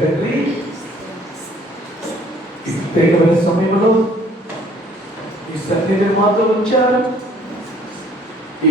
తండ్రి ప్రత్యేకమైన సమయంలో ఈ సన్నిధిని మాతో ఉంచారు.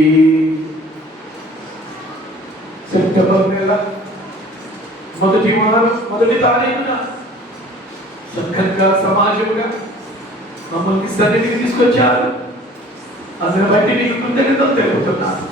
ఈ సెప్టెంబర్ నెల మొదటి తారీఖున సంఘంగా సమాజంగా మమ్మల్ని సన్నిధికి తీసుకొచ్చారు. అందుని బట్టి నీకు కృతజ్ఞతలు తెలుపుతున్నాను.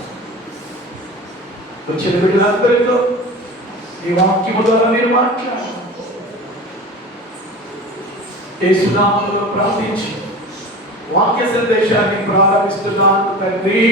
వచ్చిన బిడ్డలందరితో ఈ వాక్యము ద్వారా మీరు మాట్లాడారు. యేసు నామములో ప్రార్థించి వాక్య సందేశాన్ని ప్రారంభిస్తున్నాను తండ్రి.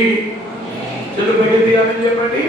చెలుపైకి అని చెప్పండి.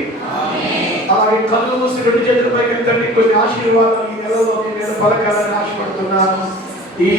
అలాగే కళ్ళు మూసి రెండు చేతులపైకి తండ్రి కొన్ని ఆశీర్వాదాలు ఈ నెలలోకి నేను పలకాలని ఆశపడుతున్నాను. ఈ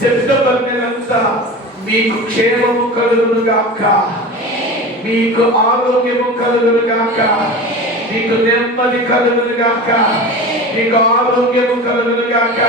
సెప్టెంబర్ నెలంతా మీకు క్షేమము కలుగును గాక, మీకు ఆరోగ్యము కలుగును గాక, మీకు నెమ్మది కలుగును గాక, మీకు ఆరోగ్యము కలుగును గాక,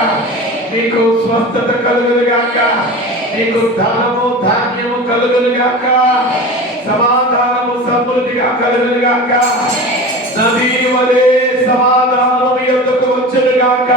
మీకు స్వస్థత కలుగును గాక, నీకు ధనము ధాన్యము కలుగును గాక, సమాధానము సమృద్ధిగా కలుగును గాక, నది వలె సమాధానము మీ యొద్దకు వచ్చును గాక,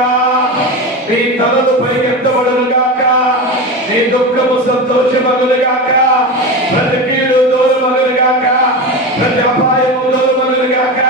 మీ తలలు పైకెత్తబడును గాక, మీ దుఃఖము సంతోషమగును గాక, ప్రతి కీడు దూరమగును గాక, ప్రతి అపాయము దూరమగును గాక,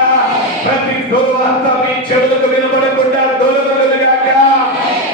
ప్రతి దుర్వార్త మీ చెవులకు వినబడకుండా దూరమగును గాక,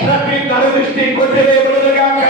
ప్రతి నరదృష్టి కొట్టివేయబడును గాక,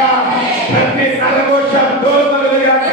ప్రతి నరఘోష దూరమగును గాక,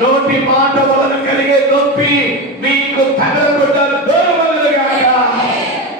నోటి మాట వలన కలిగే నొప్పి మీకు తగలకుండా దూరమగును గాక,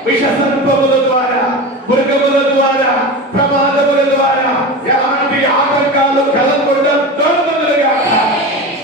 విష సర్పముల ద్వారా, మృగముల ద్వారా, ప్రమాదముల ద్వారా ఎలాంటి ఆటంకాలు కలగకుండా దూరమగును గాక,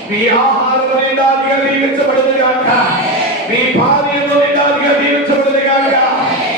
మీ ఆహారం నిండాదిగా దీవించబడును గాక, మీ భార్యను నిండాదిగా దీవించబడును గాక,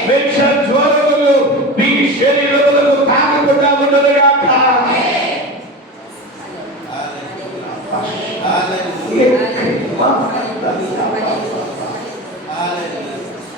విష జ్వరములు మీ శరీరములకు తాకకుండా ఉండును గాక.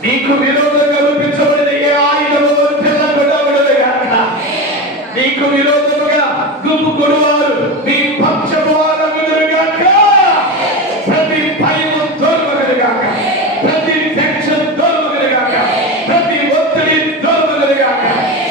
నీకు విరోధంగా రూపించబడిన ఏ ఆయుధము చెల్లకుండా ఉండును గాక, నీకు విరోధముగా గుంపుకుని వారు మీ పక్షము వారగుదురు గాక, ప్రతి భయము దూరమగును గాక, ప్రతి టెన్షన్ దూరమగును గాక, ప్రతి ఒత్తిడి దూరమగును గాక,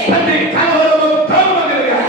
ప్రతి కలవరము దూరమగును గాక,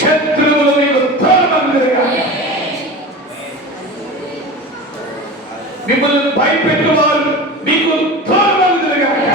శత్రువులు మీకు దూరమగును గాక, మిమ్మల్ని భయపెట్టువారు మీకు దూరమగును గాక,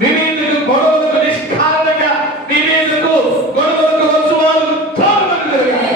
మీ మీదకు గొడవలకు నిష్కారణంగా మీ మీదకు గొడవలకు వచ్చువారు దూరమగును గాక.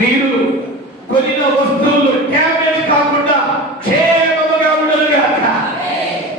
మీరు కొనిన వస్తువులు డ్యామేజ్ కాకుండా క్షేమముగా ఉండును గాక,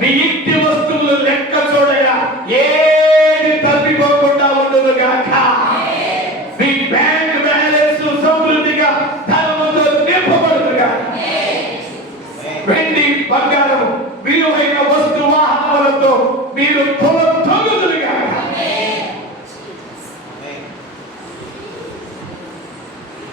మీ ఇంటి వస్తువులు లెక్క చూడగా ఏది తప్పిపోకుండా ఉండును గాక, మీ బ్యాంక్ బ్యాలెన్స్ సమృద్ధిగా ధనముతో నింపబడును గాక, వెండి బంగారము విలువైన వస్తు వాహనాలతో మీరు తొలగుదురు గాక.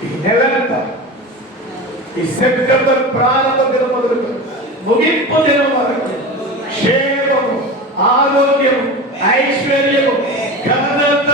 ఈ నెలంతా ఈ సెప్టెంబర్ ప్రారంభ దినం మొదలుకు ముగింపు దినం వరకు క్షేమము, ఆరోగ్యము, ఐశ్వర్యము, ఘనత,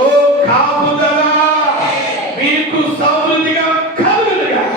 ఓ కాపుదల మీకు సమృద్ధిగా కలుగును గాక.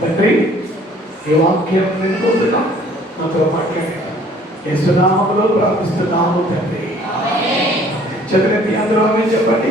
తండ్రి, ఈ వాక్యం వినుకుంటున్నాం, నాతో మాట్లాడండి. యేసునామములో ప్రార్థిస్తున్నాము తండ్రి. చదివింది అందరూ ఆమేన్ చెప్పండి.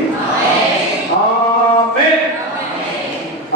ఆమేన్.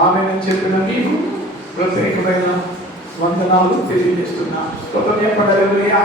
ఆమేన్ అని చెప్పిన మీకు ప్రత్యేకమైన వందనాలు తెలియజేస్తున్నాను. స్తోత్రం చెప్పండి. హల్లెలూయా.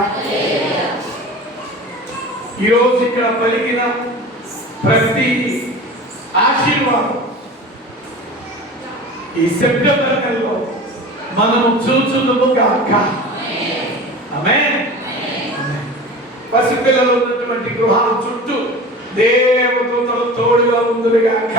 ఈరోజు ఇక్కడ పలికిన ప్రతి ఆశీర్వాదం ఈ సెప్టెంబర్ నెలలో మనము చూచుదుము గాక. ఆమేన్. పసిపిల్లలు ఉన్నటువంటి గృహాల చుట్టూ దేవదూతలు తోడుగా ఉందురు గాక.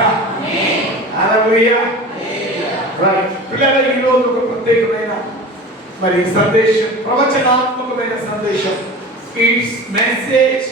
హల్లెలూయా. రైట్. పిల్లల ఈరోజు ఒక ప్రత్యేకమైన మరి సందేశం, ప్రవచనాత్మకమైన సందేశం. It's message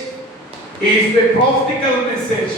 is the prophetical message.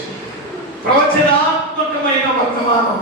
ప్రవచనాత్మకమైన వర్తమానం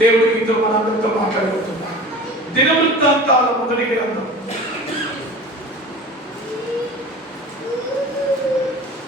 దేవుడు మీతో మనందరితో మాట్లాడుతున్నాడు. దినవృత్తాంతాల మొదటి గ్రంథం,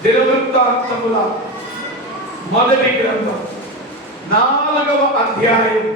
దినవృత్తాంతముల మొదటి గ్రంథం 4వ అధ్యాయం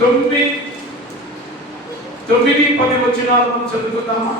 9-10 వచనాలను చదువుకుందామా?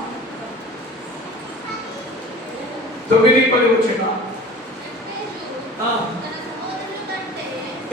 9-10 వచనాలు.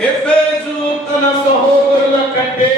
ఎఫెసు తన సహోదరుల కంటే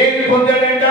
ఏమి పొందాడంట?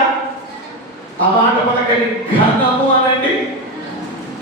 ఆ మాట పలకండి. ఘనము అనండి.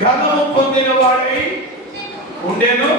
ఘనము పొందిన వాడై ఉండేను,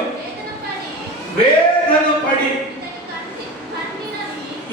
వేదన పడి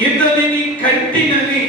ఇతనిని కంటినని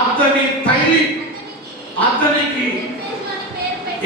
అతని తల్లి అతనికి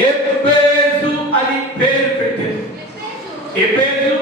ఎఫెసు అని పేరు పెట్టింది. ఎఫెసు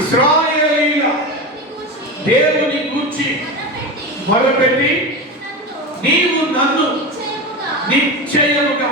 ఇశ్రాయేలీయుల దేవుని గూర్చి మొరపెట్టి, నీవు నన్ను నిశ్చయముగా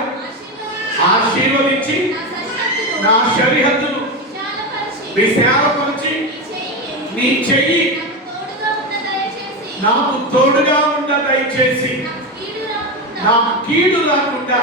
ఆశీర్వదించి నా సరిహద్దును విశాలపరిచి నీ చెయ్యి నాకు తోడుగా ఉండ దయచేసి నా కీడు రాకుండా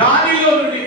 దానిలో నుండి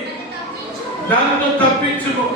నన్ను తప్పించుము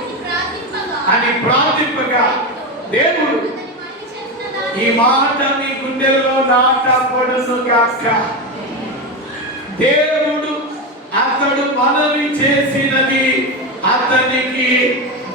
అని ప్రార్థింపగా దేవుడు ఈ మాట నీ గుండెల్లో నాటబడును గాక. దేవుడు అతడు మనవి చేసినది అతనికి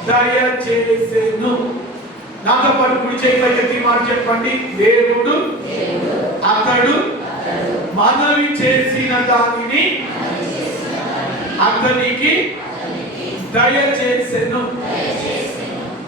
దయచేసెను. నాతో పాటు కుడి చేయి మాట చెప్పండి. దేవుడు అతడు మనవి చేసిన దానిని అతనికి దయచేసెను.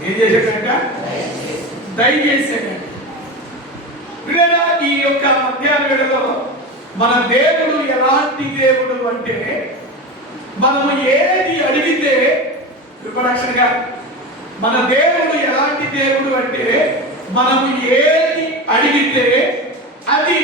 ఏం చేశాడంట? దయచేసాడు. ఈ యొక్క మధ్యాహ్న వేళలో మన దేవుడు ఎలాంటి దేవుడు అంటే, మనము ఏది అడిగితే విపరాక్షగా మన దేవుడు ఎలాంటి దేవుడు అంటే, మనము ఏది అడిగితే అది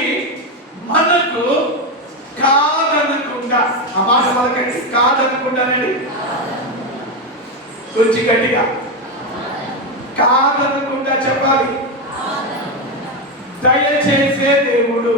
మనకు కాదనకుండా, ఆ మాట పలకండి, కాదనకుండానండి, కొంచెం గట్టిగా కాదనకుండా చెప్పాలి. దయచేసే దేవుడు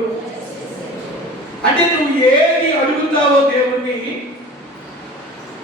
అంటే నువ్వు ఏది అడుగుతావో దేవుణ్ణి,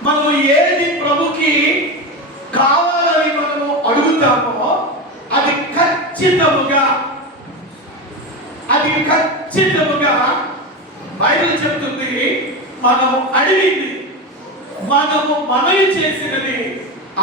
మనము ఏది ప్రభుకి కావాలని మనము అడుగుతామో అది ఖచ్చితముగా బైబిల్ చెప్తుంది. మనము అడిగింది, మనము మనవి చేసినది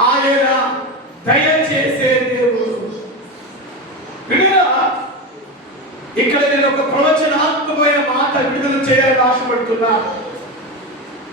ఆయన దయచేసే దేవుడు. ఇక్కడ నేను ఒక ప్రవచనాత్మకమైన మాట విడుదల చేయాలని ఆశపడుతున్నా.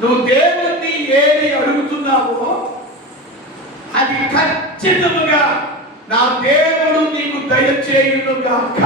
నువ్వు దేవుణ్ణి ఏది అడుగుతున్నావో అది ఖచ్చితంగా నా దేవుడు నీకు దయచేయును గాక.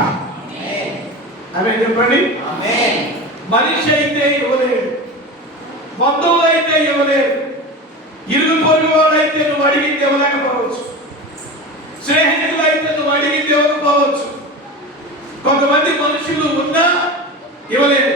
ఆమేన్ చెప్పండి. మనిషి అయితే ఇవ్వలేడు, బంధువులు అయితే ఇవ్వలేడు, ఇరుగు పొరుగు వాళ్ళైతే నువ్వు అడిగింది ఇవ్వలేకపోవచ్చు, స్నేహితులు అయితే నువ్వు అడిగింది ఇవ్వకపోవచ్చు, కొంతమంది మనుషులు ఉన్నా ఇవ్వలేదు.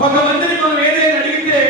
కొంతమందిని మనం ఏదైనా అడిగితే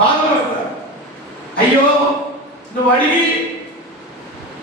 బాధపడతారు. అయ్యో నువ్వు అడిగి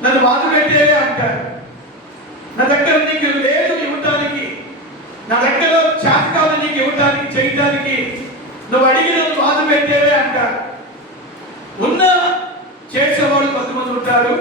నన్ను బాధ పెట్టేవే అంటారు. నా దగ్గర నీకు లేదు ఇవ్వటానికి, నా దగ్గర చేతకాలు నీకు ఇవ్వటానికి చేయటానికి, నువ్వు అడిగి నన్ను బాధ పెట్టేవే అంటారు. ఉన్న చేసేవాళ్ళు కొంతమంది ఉంటారు.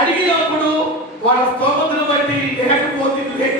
అడిగినప్పుడు వాళ్ళ స్తోమతను బట్టి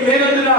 లేనందున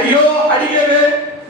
అయ్యో అడిగేవే,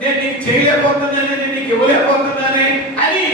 నేను నీకు చేయలేకపోతున్నానే, నేను నీకు ఇవ్వలేకపోతున్నానే అని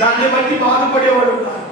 దాన్ని బట్టి బాధపడేవాడు ఉన్నారు.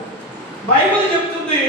బైబిల్ చెప్తుంది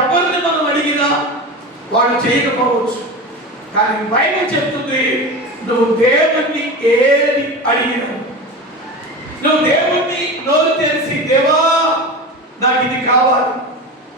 ఎవరిని మనం అడిగినా వాళ్ళు చేయకపోవచ్చు, కానీ బైబిల్ చెప్తుంది నువ్వు దేవుణ్ణి ఏది అడిగినా, నువ్వు దేవుణ్ణి నోరు తెరిచి దేవా నాకు ఇది కావాలి,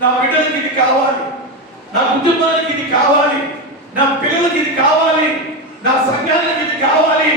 నా బిడ్డలకి ఇది కావాలి, నా కుటుంబానికి ఇది కావాలి, నా పిల్లలకి ఇది కావాలి, నా సంఘానికి ఇది కావాలి,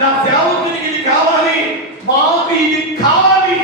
నా సేవకునికి ఇది కావాలి, మాకు ఇది కావాలి.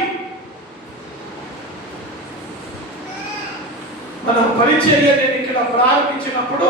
మన పరిచర్య నేను ఇక్కడ ప్రారంభించినప్పుడు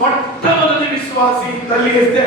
మొట్టమొదటి విశ్వాసి తల్లి వేస్తే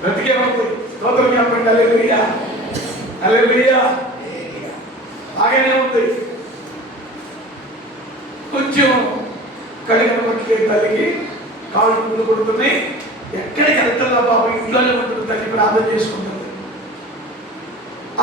బ్రతికే ఉంది. స్తోత్రం చెప్పండి. హల్లెలూయా, హల్లెలూయా. బాగానే ఉంది. కొంచెం కడిగిన పట్టుకే తల్లికి కాళ్ళు ముందు కొడుతున్నాయి. ఎక్కడికి వెళ్తుందా బాబు, ఇంట్లోనే ఉంటుంది తల్లి, ప్రార్థన చేసుకుంటుంది.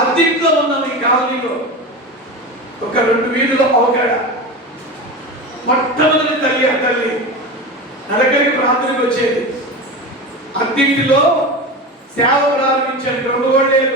అద్దెంట్లో ఉన్నాం ఈ కాలనీలో, ఒక 2 వీధులు అవకాడ. మొట్టమొదటి తల్లి ఆ తల్లి నా దగ్గరికి ప్రార్థనకు వచ్చేది. అద్దెంటిలో సేవ ప్రారంభించాను. 2 గోడలేరు,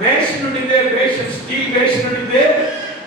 బేషన్ ఉండితే, బేషన్ స్టీల్ బేషన్ ఉండితే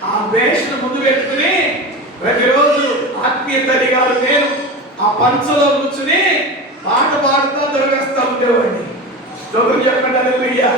ఆ బేషన్ ముందు పెట్టుకుని ప్రతిరోజు ఆత్మీయ తల్లి గారు నేను ఆ పంచలో కూర్చుని పాట పాడుతూ దొరవేస్తూ ఉండేవాడిని. స్తోత్రం చెప్పండి. హల్లెలూయా.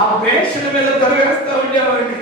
ఆ బేషన్ మీద దొరవేస్తూ ఉండేవాడిని.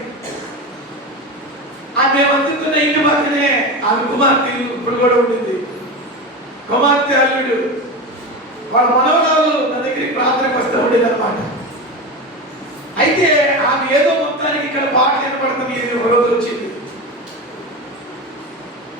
ఆమె అందుతున్న ఇంటి పక్కనే ఆమె కుమార్తె ఇప్పుడు కూడా ఉండింది. కుమార్తె అల్లుడు వాళ్ళ మనవరాలు నా దగ్గరికి ప్రార్థనకు వస్తూ ఉండేది అనమాట. అయితే ఆమె ఏదో మొత్తానికి ఇక్కడ పాట వినపడుతుంది. ఒక రోజు వచ్చింది,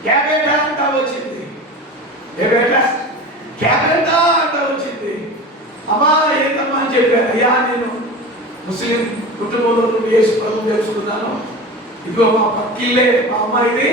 క్యాబేటా అంటా వచ్చింది, ఏ బేటా క్యాబేటా అంటా వచ్చింది. అమ్మా ఏంటమ్మా అని చెప్పాను. అయ్యా నేను ముస్లిం కుటుంబంలో నువ్వు యేసు ప్రభువుని తెలుసుకున్నాను. ఇదిగో మా పక్కిల్లే మా అమ్మాయిది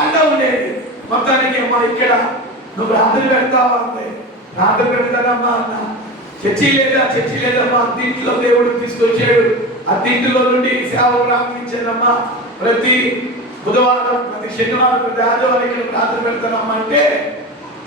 అంటూ ఉండేది. మొత్తానికి అమ్మా ఇక్కడ నువ్వు రాత్రి పెడతావా అంటే రాత్రి పెడతానమ్మా అన్న. చర్చి లేదా అద్దీంట్లో దేవుడు తీసుకొచ్చాడు. అద్దీంట్లో నుండి సేవ ప్రారంభించానమ్మా. ప్రతి బుధవారం, ప్రతి శనివారం, ప్రతి ఆదివారం ఇక్కడ రాత్రి పెడతానమ్మా అంటే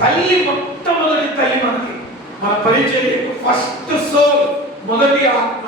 తల్లి, మొట్టమొదటి తల్లి మనకి మన పరిచయం ఫస్ట్ సోల్, మొదటి ఆత్మ.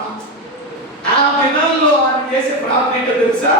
ఆ దినాల్లో ఆయన చేసే ప్రార్థన ఏంటో తెలుసా?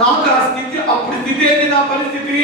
నాకు ఆ స్థితి, అప్పుడు స్థితి ఏంటి? నా పరిస్థితి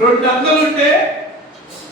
200 ఉంటే,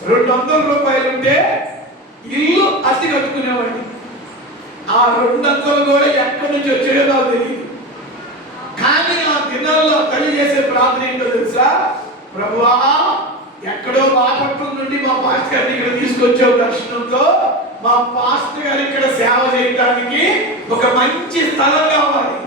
200 రూపాయలు ఉంటే ఇల్లు అద్దె కట్టుకునేవాడిని. ఆ 200 కూడా ఎక్కడి నుంచి వచ్చేదో నాకు తెలియదు. కానీ ఆ దినాల్లో తల్లి చేసే ప్రార్థన ఏంటో తెలుసా? ప్రభువా, ఎక్కడో బాపట్ల నుండి మా పాస్టర్ గారిని ఇక్కడ తీసుకొచ్చావు దర్శనంతో. మా పాస్టర్ గారు ఇక్కడ సేవ చేయడానికి ఒక మంచి స్థలం కావాలి,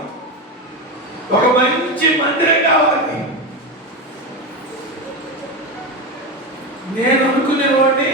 ఒక మంచి మందిరం కావాలి. నేను అనుకునేవాడిని,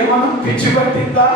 ఏమన్నా పిచ్చి పట్టిందా?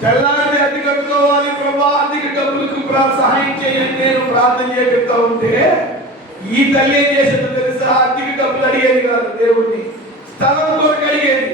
తెల్లారి అద్దె కట్టుకోవాలి ప్రభా, అద్దెకి డబ్బులకు సహాయం చేయండి నేను ప్రార్థన చేపిస్తా ఉంటే ఈ తల్లి ఏం చేసిందో తెలుసా? అద్దెకి డబ్బులు అడిగేది కాదు, దేవుడిని స్థలం కొరకు అడిగేది.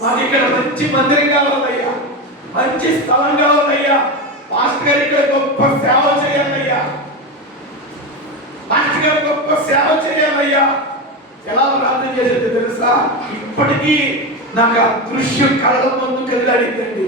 మాకు ఇక్కడ మంచి మందిరం కావాలయ్యా, మంచి స్థలం కావాలయ్యా, పాస్టర్ గారు ఇక్కడ గొప్ప సేవ చేయాలయ్యా, పాస్టర్ గారు గొప్ప సేవ చేయాలయ్యా. ఎలా ప్రార్థన చేసేది తెలుసా? ఇప్పటికీ నాకు ఆ దృశ్యం కళ్ళ ముందు కదిలాడిందండి.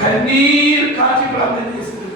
కన్నీరు కాచి ప్రార్థన చేసేది,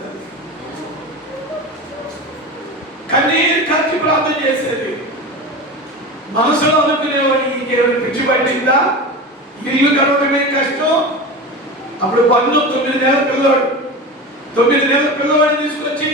కన్నీరు కాచి ప్రార్థన చేసేది. మనసులో అనుకునేవాడు, ఇంకేమైనా పిచ్చి పట్టిందా? ఇల్లు కడవడమే కష్టం. అప్పుడు పన్ను 9 నెలల పిల్లవాడు, 9 నెలల పిల్లవాడిని తీసుకొచ్చి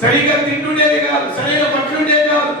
సరిగా తింటుండేది కాదు, సరైన బట్టలు ఉండేది కాదు,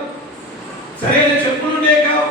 సరైన చెప్పులు ఉండేవి కావు.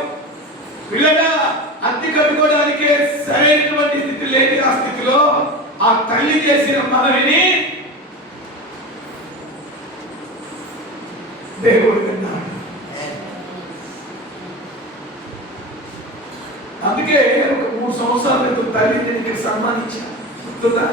పిల్లగా అద్దె కట్టుకోవడానికే సరైనటువంటి స్థితి లేని ఆ స్థితిలో ఆ తల్లి చేసిన మనవిని దేవుడు విన్నాడు. అందుకే ఒక 3 సంవత్సరాల క్రితం తల్లిని నేను సన్మానించాను. గుర్తుందా?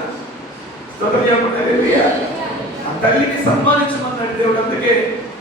ఆ తల్లిని సన్మానించమన్నాడు దేవుడు. అందుకే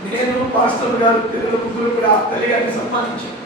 నేను పాస్టర్ గారు పిల్లల ముగ్గురు కూడా ఆ తల్లి గారిని సన్మానించాను.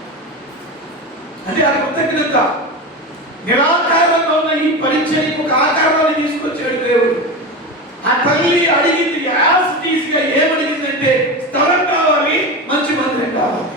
అంటే అది కృతజ్ఞత. నిరాకారంగా ఉన్న ఈ పరిచయకు ఒక ఆకారాన్ని తీసుకొచ్చాడు దేవుడు. ఆ తల్లి అడిగింది, యాస్టీస్గా ఏమడిగిందంటే స్థలం కావాలి, మంచి మందిరం కావాలి.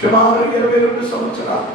సుమారు 22 సంవత్సరాలు,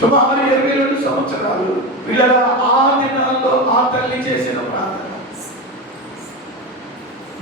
సుమారు 22 సంవత్సరాలు పిల్లల ఆ దినాల్లో ఆ తల్లి చేసిన ప్రార్థన.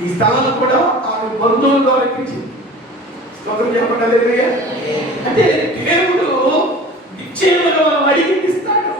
ఈ స్థలం కూడా ఆమె బంధువుల్లో అనిపించింది. స్తోత్రం చెప్పండి. అంటే దేవుడు నిశ్చయముగా మనం అడిగింది ఇస్తాడు.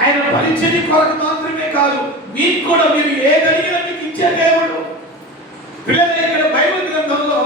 ఆయన పరిచయం కొరకు మాత్రమే కాదు, మీకు కూడా మీరు ఏది అడిగినా మీకు ఇచ్చే దేవుడు. పిల్లలు ఇక్కడ బైబిల్ గ్రంథంలో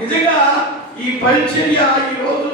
నిజంగా ఈ పరిచర్య ఈ రోజు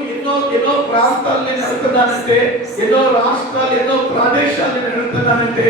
ఎన్నో ప్రాంతాలు నేను నడుపుతున్నానంటే, ఎన్నో రాష్ట్రాలు, ఎన్నో ప్రదేశాలు నేను నడుపుతున్నానంటే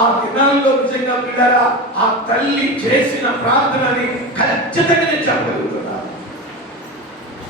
ఆ దినాల్లో నిజంగా పిల్లరా ఆ తల్లి చేసిన ప్రార్థనని ఖచ్చితంగా నేను చెప్పగలుగుతున్నాను.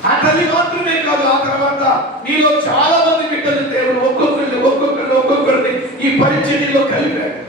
ఆ తల్లి మాత్రమే కాదు, ఆ తర్వాత నీలో చాలా మంది బిడ్డలు దేవుడు ఒక్కొక్కరిని ఈ పరిచర్యలో కలిపాడు.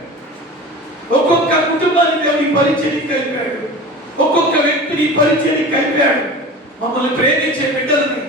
ఒక్కొక్క కుటుంబాన్ని దేవుడు ఈ పరిచర్య కలిపాడు. ఒక్కొక్క వ్యక్తిని ఈ పరిచర్య కలిపాడు. మమ్మల్ని ప్రేమించే బిడ్డల్ని,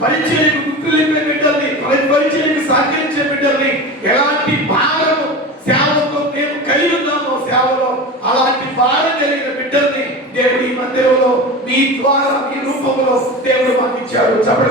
పరిచర్యకు గుర్తులింపే బిడ్డల్ని, పరిచర్యకు సహకరించే బిడ్డల్ని, ఎలాంటి భారము సేవతో మేము కలిగి ఉన్నామో సేవలో అలాంటి భారం కలిగిన బిడ్డల్ని దేవుడు ఈ మందిరంలో మీ ద్వారా మీ రూపంలో దేవుడు మాకు ఇచ్చాడు. చప్పటి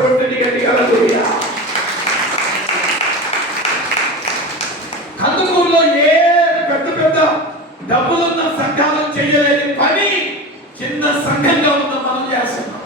హల్లెలూయా. కందుకూరులో ఏ పెద్ద డబ్బులున్న సంఘాలు చేయలేని పని చిన్న సంఘంగా ఉన్న మనం చేస్తున్నాం.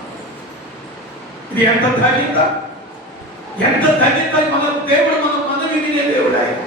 ఇది ఎంత ధన్యత, ఎంత ధన్యత. మన దేవుడు మన మనవి వినే దేవుడు ఆయన,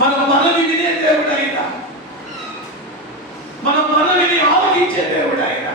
మన మనవి వినే దేవుడు ఆయన, మన మనవిని ఆలోచించే దేవుడు ఆయన.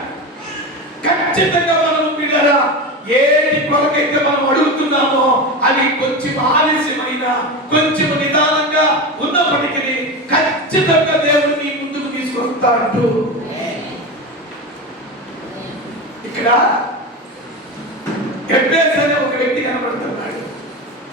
ఖచ్చితంగా మనం బిడ్డరా ఏటి కొరకైతే మనం అడుగుతున్నామో అది కొంచెం ఆలస్యమైన, కొంచెం నిదానంగా ఉన్నప్పటికీ ఖచ్చితంగా దేవుడు నీ ముందుకు తీసుకొస్తాడు. ఇక్కడ ఎబ్బేస్ అనే ఒక వ్యక్తి కనబడుతున్నాడు.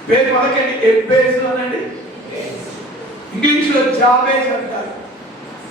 పేరు పలకండి, ఎబ్బేస్ అనండి. ఇంగ్లీష్ లో జాబేజ్ అంటారు.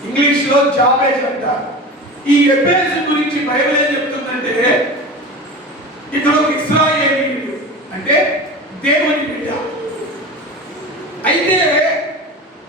ఇంగ్లీష్ లో జాబేజ్ అంటారు. ఈ ఎబ్బేస్ గురించి బైబిల్ ఏం చెప్తుందంటే, ఇతడు ఇశ్రాయేలీయుడు అంటే దేవుని బిడ్డ. అయితే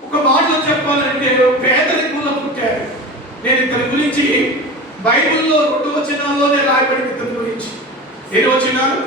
ఒక మాటలో చెప్పాలంటే పేదరికంలో పుట్టాడు. నేను ఇతని గురించి బైబిల్లో 2 వచనాల్లోనే రాయబడింది. ఇతని గురించి ఎన్ని వచనాలు?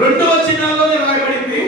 2 వచనాల్లోనే రాయబడింది.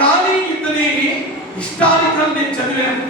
కానీ ఇతని హిస్టారికల్ నేను చదివాను.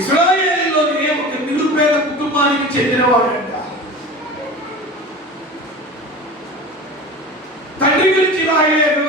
ఇశ్రాయేలులోని ఒక నిరుపేద కుటుంబానికి చెందినవాడంట. తండ్రి గురించి రాయలేదు,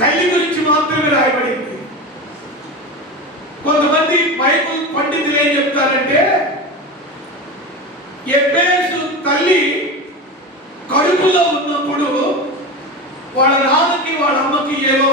తల్లి గురించి మాత్రమే రాయబడింది. కొంతమంది బైబిల్ పండితులు ఏం చెప్తారంటే, ఎబ్బేసు తల్లి కడుపులో ఉన్నప్పుడు వాళ్ళ నాన్నకి వాళ్ళ అమ్మకి ఏదో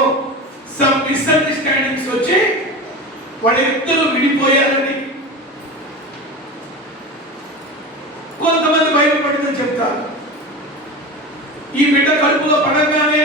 సమ్ మిస్అండర్స్టాండింగ్స్ వచ్చి వాళ్ళిద్దరూ విడిపోయారని కొంతమంది బైబిల్ పండితులు చెప్తారు. ఈ బిడ్డ కడుపులో పడగానే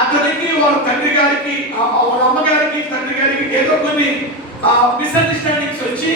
అతనికి వాళ్ళ తండ్రి గారికి, వాళ్ళ అమ్మగారికి, తండ్రి గారికి ఏదో కొన్ని మిస్అండర్స్టాండింగ్స్ వచ్చి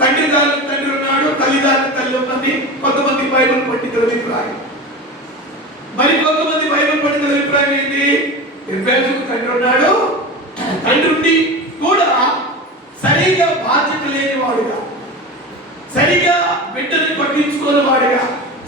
తండ్రి దారికి తండ్రి ఉన్నాడు, తల్లి దారికి తల్లి ఉన్నది కొంతమంది బైబిల్ పండితుల అభిప్రాయం. మరి కొంతమంది బైబిల్ పండితుల అభిప్రాయం ఏంటి? ఎబ్బేసుకు తండ్రి ఉన్నాడు, తండ్రి ఉండి కూడా సరిగా బాధ్యత లేని వాడుగా, సరిగా బిడ్డని పట్టించుకోని వాడిగా,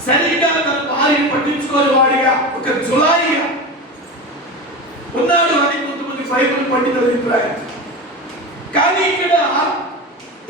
సరిగా తన భార్యను పట్టించుకోని వాడిగా, ఒక జులాయిగా ఉన్నాడు అని కొంతమంది బైబిల్ పండితుల అభిప్రాయం. కానీ ఇక్కడ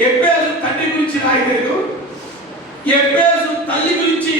ఎబ్బేసు తండ్రి గురించి రాయలేదు, ఎబ్బేసు తల్లి గురించి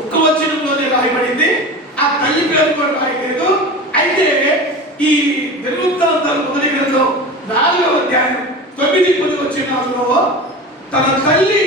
1 వచనంలోనే రాయబడింది. ఆ తల్లి పేరు కూడా రాయలేదు. అయితే ఈ దినవృత్తాంతాలు మొదటి గ్రంథం 4వ అధ్యాయం 9-10 వచనాల్లో తన తల్లి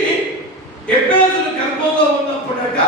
ఎబ్బేసును గర్భంలో ఉన్నప్పుడట,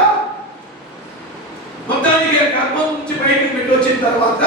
మొత్తానికి గర్భం నుంచి బయటకు పెట్టి వచ్చిన తర్వాత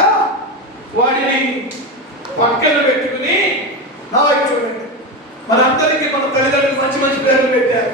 వాడిని పక్కన పెట్టుకుని, చూడండి మనందరికీ మన తల్లిదండ్రులు మంచి మంచి పేర్లు పెట్టారు,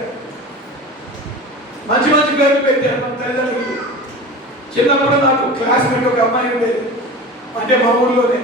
మంచి మంచి పేర్లు పెట్టారు మన తల్లిదండ్రులు. చిన్నప్పుడు నాకు క్లాస్మేట్ ఒక అమ్మాయి ఉండేది, అంటే మా ఊళ్ళోనే.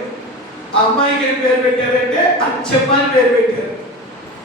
ఆ అమ్మాయికి ఏం పేరు పెట్టారంటే అచ్చమ్మ అని పేరు పెట్టారు.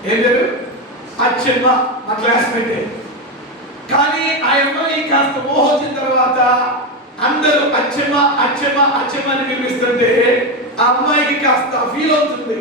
ఏం పేరు? అచ్చమ్మ, మా క్లాస్మేట్. కానీ ఆ అమ్మాయి కాస్త మోహొచ్చిన తర్వాత అందరూ అచ్చమ్మ అచ్చమ్మ అచ్చమ్మ అని పిలిపిస్తుంటే ఆ అమ్మాయికి కాస్త ఫీల్ అవుతుంది.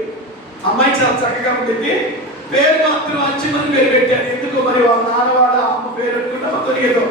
అమ్మాయి చాలా చక్కగా ఉంటుంది, పేరు మాత్రం అచ్చమ్మని పేరు పెట్టారు. ఎందుకు మరి వాళ్ళ నాన్న వాళ్ళ అమ్మ పేరు అనుకుంటా తెలియదు.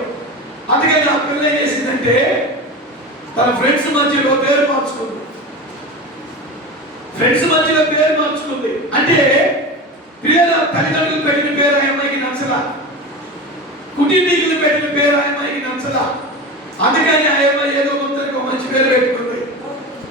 అందుకని ఆ పిల్ల ఏం చేసిందంటే తన ఫ్రెండ్స్ మధ్యలో పేరు మార్చుకుంది. ఫ్రెండ్స్ మధ్యలో పేరు మార్చుకుంది అంటే పిల్లల తల్లిదండ్రులు పెట్టిన పేరు ఆ అమ్మాయికి నచ్చలా, కుటుంబీకులు పెట్టిన పేరు ఆ అమ్మాయికి నచ్చలా. అందుకని ఆ అమ్మాయి ఏదో కొందరికి మంచి పేరు పెట్టుకుంది.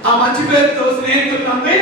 ఆ మంచి పేరుతో స్నేహితులు నమ్మి,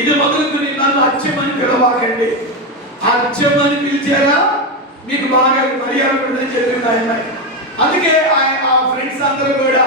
ఇది మొదలుకుని నన్ను అచ్చమ్మని పిలవాకండి, అచ్చమ్మని పిలిచారా మీకు బాగా మర్యాద ఉంటుందని చెప్పింది ఆ అమ్మాయి. అందుకే ఆ ఫ్రెండ్స్ అందరూ కూడా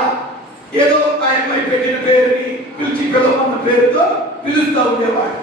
ఏదో ఆ అమ్మాయి పెట్టిన పేరుని పిలిచి పిలవన్న పేరుతో పిలుస్తూ ఉండేవాడు.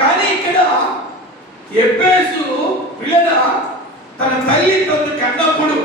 కానీ ఇక్కడ ఎబ్బేసు పిల్లల తన తల్లి తను కన్నప్పుడు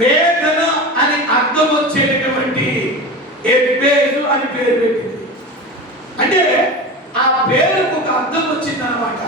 వేదన అని అర్థం వచ్చేటటువంటి ఎబ్బేసు అని పేరు పెట్టింది. అంటే ఆ పేరుకు ఒక అర్థం వచ్చింది అన్నమాట.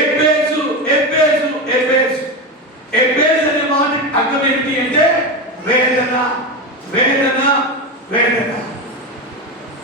ఎబ్బేసు ఎబ్బేసు ఎబ్బేసు ఎబ్బేసు అనే మాట అర్థం ఏంటి అంటే వేదన వేదన వేదన.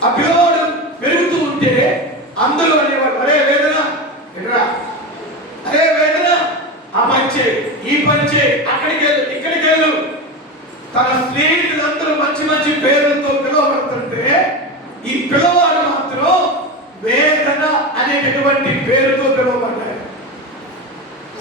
ఆ పిల్లవాడు పెరుగుతూ ఉంటే అందరూ అనేవాడు, అరే వేదన ఎట్రా, అరే వేదన ఆ పంచే ఈ పంచే అక్కడికి వెళ్ళు ఇక్కడికి వెళ్ళు. తన స్నేహితులందరూ మంచి మంచి పేర్లతో పిలువబడుతుంటే ఈ పిల్లవాడు మాత్రం వేదన అనేటటువంటి పేరుతో పిలువబడ్డాడు.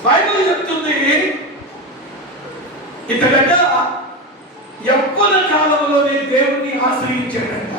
బైబిల్ చెప్తుంది ఇతడట యవ్వన కాలంలోనే దేవుణ్ణి ఆశ్రయించాడంట.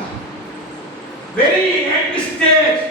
వెరీ యంగ్ స్టేజ్,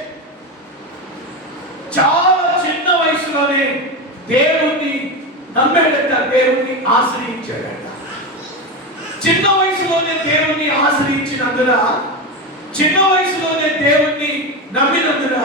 చాలా చిన్న వయసులోనే దేవుణ్ణి నమ్మాడట, దేవుణ్ణి ఆశ్రయించాడట. చిన్న వయసులోనే దేవుణ్ణి ఆశ్రయించినందున, చిన్న వయసులోనే దేవుణ్ణి నమ్మినందున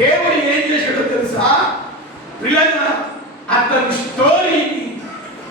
దేవుడు ఏం చేశాడో తెలుసా? పిల్లల అతని స్టోరీని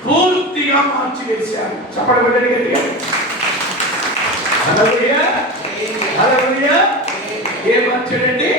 పూర్తిగా మార్చివేశాడు. చెప్పబడ్డది గట్టిగా హల్లెలూయా, హల్లెలూయా. ఏం మార్చాడండి?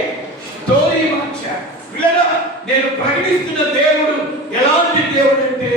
స్టోరీ మార్చాడు. పిల్లలు, నేను ప్రకటిస్తున్న దేవుడు ఎలాంటి దేవుడు అంటే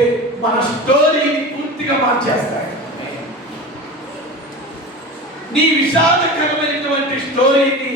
మన స్టోరీని పూర్తిగా మార్చేస్తాడు. నీ విషాదకరమైనటువంటి స్టోరీని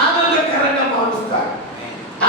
ఆనందకరంగా మారుస్తాడు,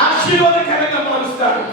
ఆశీర్వాదకరంగా మారుస్తాడు.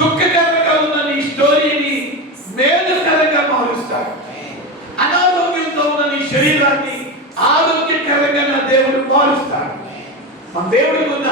దుఃఖకరంగా ఉన్న నీ స్టోరీని మేలుకరంగా మారుస్తాడు. అనారోగ్యంతో ఉన్న నీ శరీరాన్ని ఆరోగ్యకరంగా నా దేవుడు మారుస్తాడు. మన దేవుడికి ఉన్న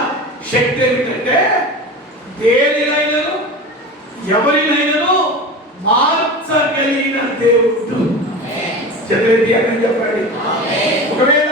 శక్తి ఏమిటంటే దేనినైనాను ఎవరినైనాను మార్చగలిగిన దేవుడు. చదివేది అని చెప్పండి. ఒకవేళ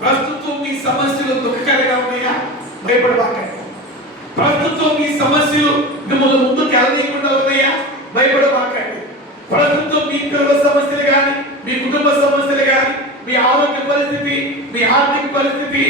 ప్రస్తుతం మీ సమస్యలు దుఃఖకరంగా ఉన్నాయా? భయపడబాకండి. ప్రస్తుతం మీ సమస్యలు మిమ్మల్ని ముందుకు వెళ్ళనీయకుండా ఉన్నాయా? భయపడబాకండి. ప్రస్తుతం మీ పిల్లల సమస్యలు కానీ, మీ కుటుంబ సమస్యలు కానీ, మీ ఆరోగ్య పరిస్థితి, మీ ఆర్థిక పరిస్థితి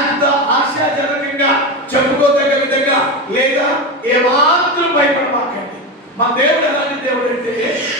ఎంత ఆశాజనకంగా చెప్పుకోదగ్గ విధంగా లేదా ఏమాత్రం భయపడబాకండి. మా దేవుడు ఎలాంటి దేవుడు అంటే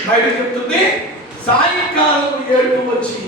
బైబిల్ చెప్తుంది, సాయంకాలం 7 వచ్చి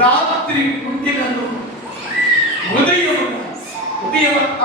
రాత్రి నుండి నన్ను ఉదయం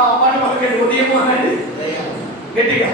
ఆ మాట పలకండి. ఉదయం అనండి గట్టిగా.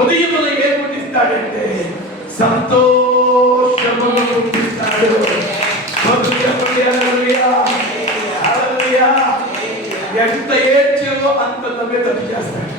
ఉదయమున ఏం పుట్టిస్తాడంటే సంతోషము పుట్టిస్తాడు. ఎంత ఏడ్చావో అంత నవ్వేటట్టు చేస్తాడు.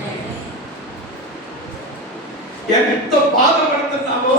ఎంత బాధపడుతున్నావో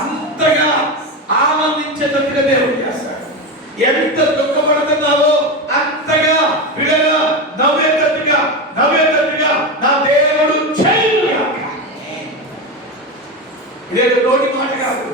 అంతగా ఆనందించేటట్టుగా దేవుడు చేస్తాడు. ఎంత దుఃఖపడుతున్నావో అంతగా విడగా నవ్వేటట్టుగా నా దేవుడు చేయగాక. ఇదేదో నోటి మాట కాదు,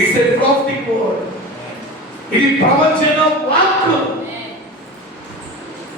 ఇట్స్ ఎ ప్రాఫిటిక్ వర్డ్. ఇది ప్రవచన వాక్కు.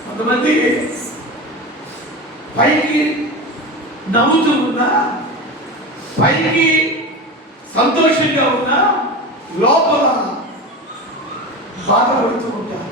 కొంతమంది పైకి నవ్వుతూ ఉన్నా, పైకి సంతోషంగా ఉన్నా, లోపల బాధపడుతూ ఉంటారు.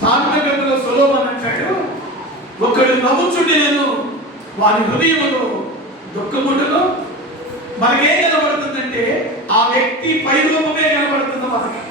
సామెతలో సొలొమోను అంటాడు, ఒకడు నవ్వుచుండి నేను వారి హృదయములో దుఃఖముండును. మనకేం కనబడుతుందంటే ఆ వ్యక్తి పై రూపమే కనబడుతుంది మనకి.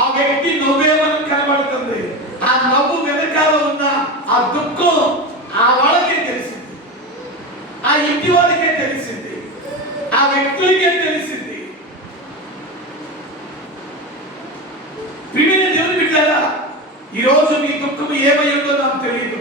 ఆ వ్యక్తి నవ్వే మనకు కనబడుతుంది. ఆ నవ్వు వెనకాల ఉన్న ఆ దుఃఖం ఆ వాళ్ళకే తెలిసింది, ఆ ఇంటి వాళ్ళకే తెలిసింది, ఆ వ్యక్తులకే తెలిసింది. ప్రియమైన దేవుని బిడ్డలారా, ఈరోజు మీ దుఃఖం ఏమైందో నాకు తెలియదు.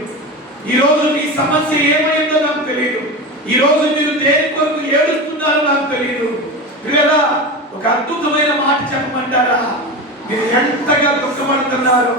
ఈరోజు మీ సమస్య ఏమైందో నాకు తెలియదు. ఈరోజు మీరు దేని కొరకు ఏడుస్తున్నారో నాకు తెలియదు. పిల్లలా, ఒక అద్భుతమైన మాట చెప్పమంటారా? మీరు ఎంతగా దుఃఖపడుతున్నారో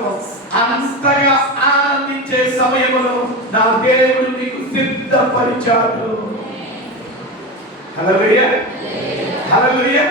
అంతగా ఆనందించే సమయంలో నా దేవుడు మీకు సిద్ధపరిచాడు. హల్లెలూయా, హల్లెలూయా.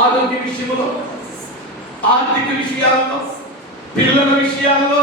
ఆరోగ్య విషయంలో, ఆర్థిక విషయాల్లో, పిల్లల విషయాల్లో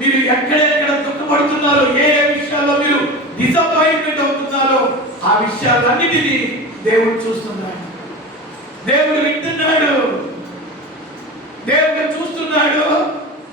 మీరు ఎక్కడెక్కడ దుఃఖపడుతున్నారో, ఏ విషయాల్లో మీరు డిసప్పాయింట్మెంట్ అవుతున్నారో ఆ విషయాలన్నిటినీ దేవుడు చూస్తున్నాడు. దేవుడు వింటున్నాడు, దేవుడు చూస్తున్నాడు,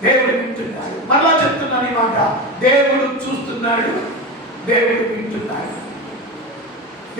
దేవుడు వింటున్నాడు. మరలా చెప్తున్నాను ఈ మాట, దేవుడు చూస్తున్నాడు, దేవుడు వింటున్నాడు.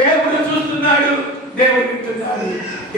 దేవుడు చూస్తున్నాడు, దేవుడు వింటున్నాడు.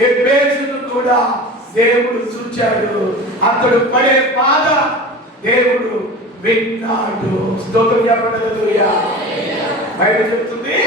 ఎబ్బేసును కూడా దేవుడు చూచాడు, అతడు పడే బాధ దేవుడు విన్నాడు. స్తోత్రం చెప్పండి. హల్లెలూయా. బైబిల్ చెప్తుంది,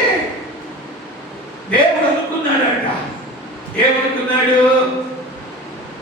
దేవుడు అనుకున్నాడట. ఏమనుకున్నాడు?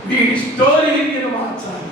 మీ స్టోరీని నేను మార్చాలి.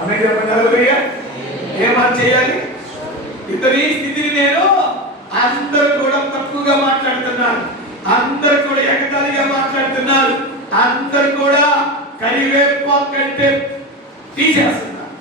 ఆమె చెప్పండి. హల్లెలూయా. ఏం మార్చేయాలి? ఇతని స్థితిని నేను, అందరూ కూడా తక్కువగా మాట్లాడుతున్నారు, అందరూ కూడా ఎగతాళిగా మాట్లాడుతున్నారు, అందరూ కూడా కరివేపాకు కంటే తీసేస్తున్నారు.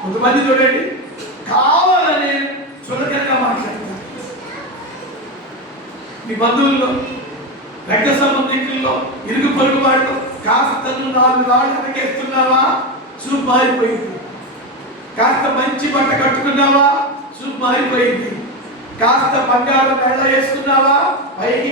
కొంతమంది చూడండి, కావాలని చులకనగా మాట్లాడతారు. మీ బంధువుల్లో, రక్త సంబంధికుల్లో, ఇరుగు పొరుగు వాళ్ళు కాస్త 4 రాళ్ళు వెనకేస్తున్నావా, చూపు మారిపోయింది. కాస్త మంచి బట్ట కట్టుకున్నావా, చూపు మారిపోయింది. కాస్త బంగారం మెళ్ళ వేసుకున్నావా, పైకి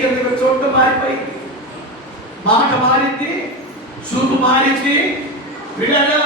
కిందకి చూడటం మారిపోయింది. మాట మారింది, చూపు మారింది. పిల్లగా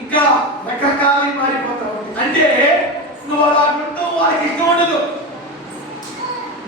ఇంకా రకరకాలు మారిపోతావు. అంటే నువ్వు అలా ఉండవు, వారికి ఇష్టం ఉండదు.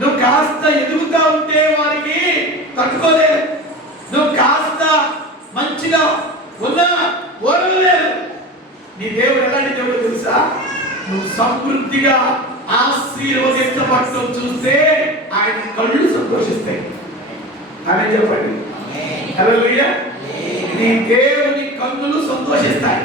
నువ్వు కాస్త ఎదుగుతా ఉంటే వారికి తట్టుకోలేదు. నువ్వు కాస్త మంచిగా ఉన్నా ఓడలేదు. నీ దేవుడు ఎలాంటి దేవుడు తెలుసా? నువ్వు సమృద్ధిగా ఆశీర్వదించబడటం చూస్తే ఆయన కళ్ళు సంతోషిస్తాయి. అని చెప్పండి. హల్లెలూయా. నీ దేవుని కన్నులు సంతోషిస్తాయి.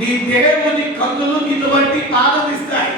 నీ దేవుని కన్నులు నిన్ను బట్టి ఆనందిస్తాయి.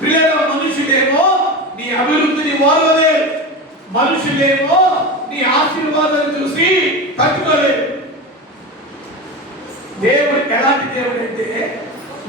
ప్రియమైన మనుషులేమో నీ అభివృద్ధిని ఓర్వలేరు, మనుషులేమో నీ ఆశీర్వాదాలు చూసి తట్టుకోలేరు. దేవుడు ఎలాంటి దేవుడు అంటే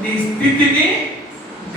నీ స్థితిని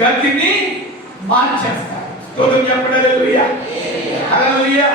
గతిని మార్చేస్తాడు. స్తోత్రం చెప్పండి. హల్లెలూయా. హల్లెలూయా.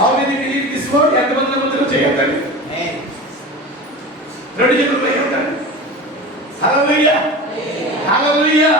How many believe this word? ఎంతమంది నమ్ముతారో చేయొద్దండి. రెండు చేతులు పైకెత్తండి. హల్లెలూయా. హల్లెలూయా.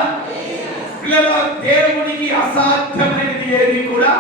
పిల్లల దేవునికి అసాధ్యమైనది ఏది కూడా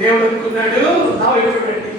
దేవుడు అనుకున్నాడు. నా వైపు పెట్టి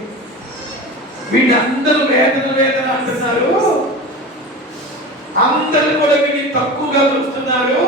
వీళ్ళందరూ వేదన అంటున్నారు. అందరూ కూడా వీడిని తక్కువగా చూస్తున్నారు.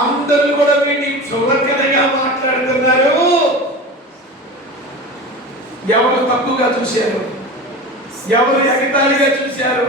అందరూ కూడా వీడిని చులకనగా మాట్లాడుతున్నారు. ఎవరు తక్కువగా చూశారు? ఎవరు ఎగతాళిగా చూశారు?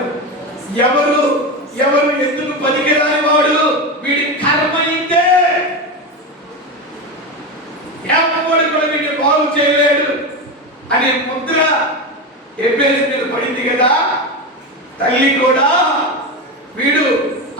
ఎవరు ఎందుకు పనికిరాని వాడు, వీడి కర్మ ఇంతే, ఎవరు కూడా వీడిని బాగు చేయలేడు అనే ముద్ర ఎబ్బేసి మీద పడింది కదా. తల్లి కూడా వీడు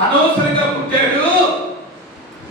అనవసరంగా పుట్టాడు,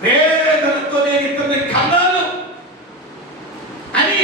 వేదనతో నేను ఇతన్ని కన్నాను అని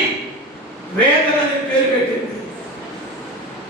వేదన అనే పేరు పెట్టింది.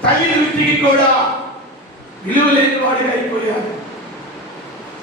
తల్లి దృష్టికి కూడా విలువ లేని వాడిగా అయిపోయాడు.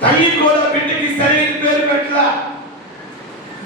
తల్లి కూడా బిడ్డకి సరైన పేరు పెట్టల.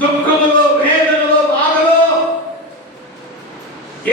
దుఃఖంలో, వేదనలో, బాధలో,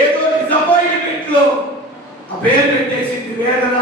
ఏదో డిసప్పాయింట్మెంట్ లో ఆ పేరు పెట్టేసింది వేదన.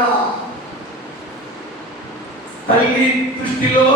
తల్లి దృష్టిలో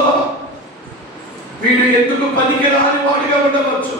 వీడు ఎందుకు పనికిరాని వాడిగా ఉండవచ్చు.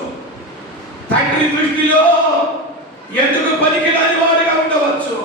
తండ్రి దృష్టిలో ఎందుకు పనికిరాని వాడిగా ఉండవచ్చు.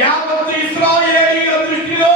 యావత్ ఇశ్రాయేలీయుల దృష్టిలో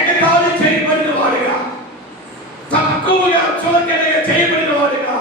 ఎగతాళి చేయబడిన వాడిగా, తక్కువగా చులకనగా చేయబడిన వాడిగా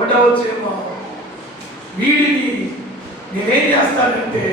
ఉండవచ్చేమో. వీడిని నేనేం చేస్తానంటే,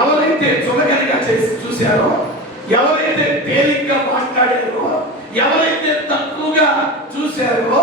ఎవరైతే చులకనగా చూశారో, ఎవరైతే తేలిగ్గా మాట్లాడారో, ఎవరైతే తక్కువగా చూశారో,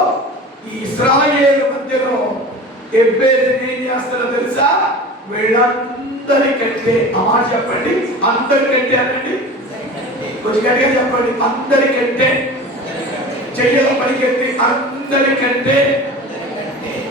ఈ ఇశ్రాయేలు మధ్యలో ఎబ్బేసి ఏం చేస్తారో తెలుసా? వీళ్ళందరికంటే, ఆ మాట చెప్పండి, అందరికంటే అనండి, కొంచెం గట్టిగా చెప్పండి, అందరికంటే, చెయ్యల పైకెత్తి అందరికంటే.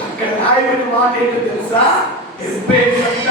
అక్కడ రాయబడిన మాట ఏంటో తెలుసా? ఎబ్బేసి అంట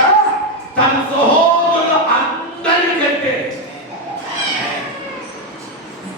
తన సహోదరుల అందరికంటే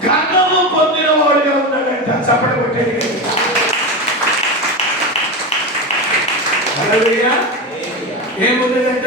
ఘనము పొందిన వాడుగా ఉన్నాడంట. చప్పట కొట్టేది. హల్లెలూయా. ఏముందంట?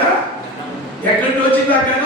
ఎక్కడి నుంచి వచ్చింది అక్కడ?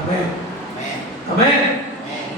ఆమేన్. ఆమేన్.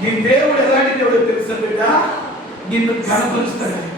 నీ దేవుడు ఎలాంటి దేవుడో తెలుసా బిడ్డ? నిన్ను కనపరుస్తాడు ఆయన,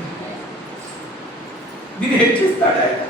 నిన్ను హెచ్చిస్తాడు ఆయన.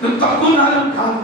నువ్వు తక్కువ నాదం కాదు.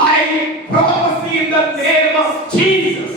I promise in the name of Jesus.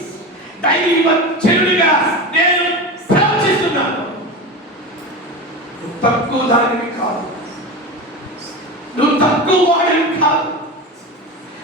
దైవజనుడిగా నేను ప్రవచిస్తున్నాను. నువ్వు తక్కువ దానివి కాదు, నువ్వు తక్కువ వాడివి కాదు.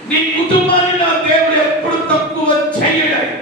నీ కుటుంబాన్ని నా దేవుడు ఎప్పుడు తక్కువ చేయడు.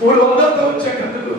300తో వచ్చే కథలు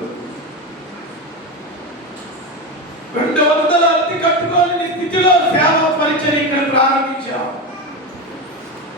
200 అద్దె కట్టుకోలేని స్థితిలో సేవ పరిచయం ఇక్కడ ప్రారంభించాం.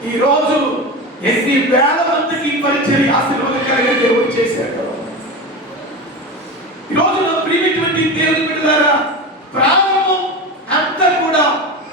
ఈ రోజు ఎన్ని వేల మందికి పరిచయం ఆశీర్వాదకరంగా దేవుడు చేశాడు. ఈ రోజు నా ప్రియమైనటువంటి దేవుని బిడ్డలారా, ప్రారంభం అంతా కూడా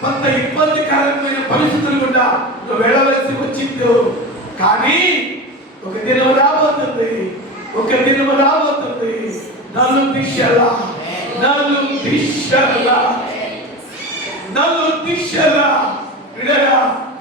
కొంత ఇబ్బందికరమైన పరిస్థితులు కూడా నువ్వు వెళ్ళవలసి వచ్చిందో, కానీ ఒక దినం రాబోతుంది, ఒక దినం రాబోతుంది. నలు దిశలా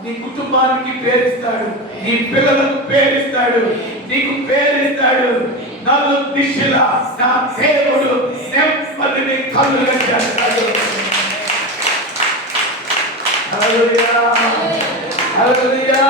నీ కుటుంబానికి పేరిస్తాడు, నీ పిల్లలకు పేరిస్తాడు, నీకు పేరిస్తాడు. నలు దిశలా నా దేవుడు నెమ్మదిని కలుగజేస్తాడు. హల్లెలూయా, హల్లెలూయా.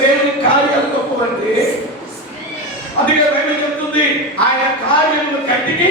దేవుని కార్యాలు గొప్పవండి. అందుకే బైబిల్ చెప్తుంది, ఆయన కార్యములు కంటికి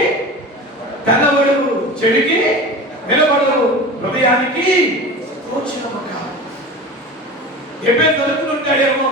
కనబడు, చెవికి వినబడు, హృదయానికి తోచినము కాదు. ఎప్పుడే చదువుకుంటాడేమో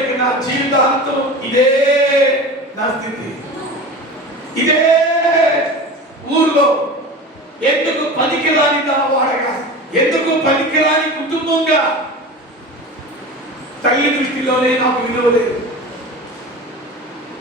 ఇక నా జీవితాంతం ఇదే నా స్థితి, ఇదే ఊర్లో ఎందుకు పనికిరాని వాడగా, ఎందుకు పనికిరాని కుటుంబంగా, తల్లి దృష్టిలోనే నాకు విలువ లేదు.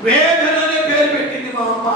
వేదననే పేరు పెట్టింది మా అమ్మ.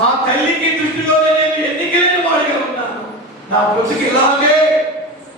మా తల్లికి దృష్టిలోనే నేను ఎన్నికైన వాడిగా ఉన్నాను. నా బ్రతుకు ఇలాగే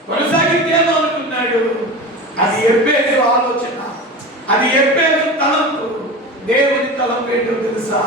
కొనసాగిద్దేమో అనుకున్నాడు. అది ఎబ్బేసు ఆలోచన, అది ఎబ్బేసు తలంపు. దేవుని తలంపు ఏంటో తెలుసా?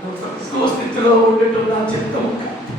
నువ్వు తక్కువ స్థితిలో ఉండటం నా చిత్తము కాదు,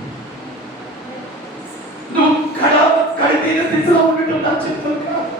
నువ్వు కడితీన స్థితిలో ఉండటం నా చిత్తం కాదు.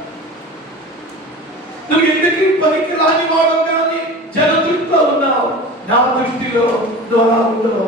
నువ్వు ఎందుకు పనికి రాని వాడు కానీ జన దృష్టిలో ఉన్నావు, నా దృష్టిలో నువ్వు అలా ఉండవు.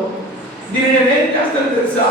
నేనేం చేస్తాను తెలుసా?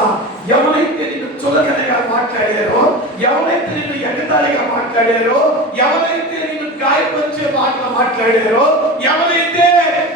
ఎవరైతే నిన్ను చులకనగా మాట్లాడారో, ఎవరైతే నిన్ను ఎగతాళిగా మాట్లాడారో, ఎవరైతే నిన్ను గాయపరిచే మాటలు మాట్లాడారో, ఎవరైతే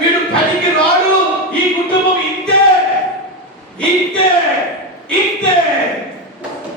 వీడు పనికి రాడు, ఈ కుటుంబం ఇంతే ఇంతే ఇంతే,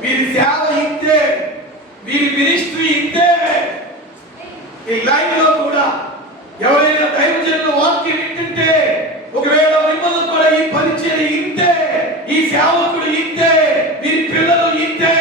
వీరి సేవ ఇంతే, వీరి మినిస్ట్రీ ఇంతే. ఈ లైవ్ లో కూడా ఎవరైనా దైవజనుల వాక్యం వింటుంటే, ఒకవేళ మిమ్మల్ని కూడా ఈ పరిచయం ఇంతే, ఈ సేవకుడు ఇంతే, వీరి పిల్లలు ఇంతే,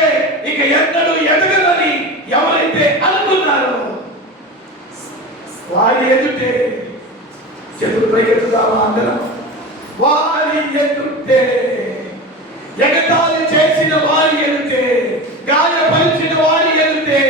ఇక ఎన్నడూ ఎదగదని ఎవరైతే అనుకున్నారో వారి ఎదుటే చేతులు పైకెత్తుదామా అందరం? వారి ఎదుటే, ఎగతాళి చేసిన వారి ఎదుటే, గాయపరిచిన వారి ఎదుటే,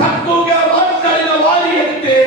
తక్కువగా మాట్లాడిన వారి ఎదుటే,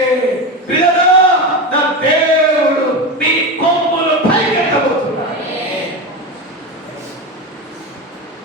పిల్లరా నా దేవుడు మీ కొమ్ములు పైకెత్తబోతున్నాడు.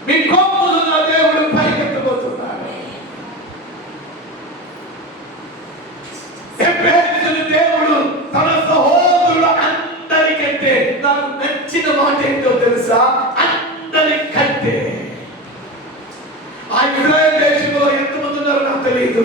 మీ కొమ్ములు నా దేవుడు పైకెత్తబోతున్నాడు. ఎబ్బేసుని దేవుడు తన సహోదరుల అందరికంటే, నాకు నచ్చిన మాట ఏంటో తెలుసా? అందరికంటే. ఆ ఇజ్రాయెల్ దేశంలో ఎంతమంది ఉన్నారో నాకు తెలియదు.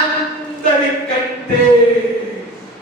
అందరికంటే.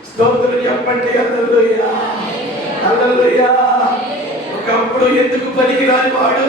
స్తోత్రం చెప్పండి. హల్లెలూయా, హల్లెలూయా. ఒకప్పుడు ఎందుకు పనికిరాని వాడు,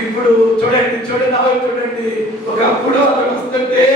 ఇప్పుడు చూడండి చూడండి. ఒకప్పుడు అక్కడ వస్తుంటే,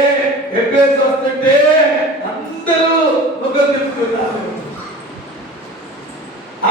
ఎబ్బేసు వస్తుంటే అందరూ ముఖం తిప్పుకున్నారు,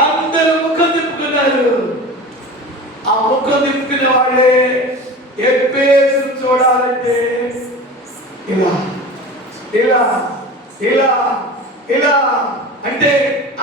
అందరూ ముఖం తిప్పుకున్నారు. ఆ ముఖం తిప్పుకునే వాళ్ళే ఎబ్బేసు చూడాలంటే ఇలా ఇలా ఇలా ఇలా అంటే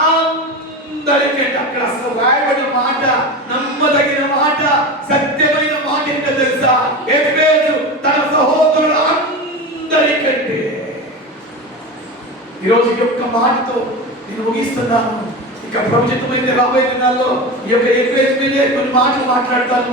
అందరికంటే. అక్కడ అసలు రాయబడిన మాట, నమ్మదగిన మాట, సత్యమైన మాట ఏంటో తెలుసా? ఎబ్బేసు తన సహోదరుల అందరికంటే. ఈరోజు ఈ యొక్క మాటతో నేను ముగిస్తున్నాను. ఇక ప్రభుత్వమైతే రాబోయే దినాల్లో ఈ యొక్క ఎబ్బేసు మీదే కొన్ని మాటలు మాట్లాడతాను.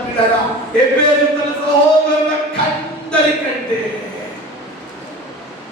ఎబ్బేసు తన సహోదరుల అందరికంటే,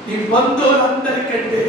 నీ బంధువులందరికంటే,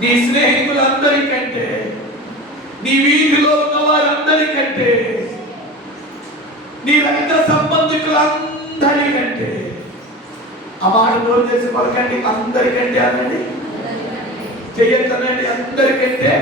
నీ స్నేహితులందరికంటే, నీ వీధిలో ఉన్న వారందరికంటే, నీ రక్త సంబంధికులందరికంటే. ఆ మాట నోరు చేసి పలకండి. అందరికంటే అనండి, చెయ్యొద్దనండి. అందరికంటే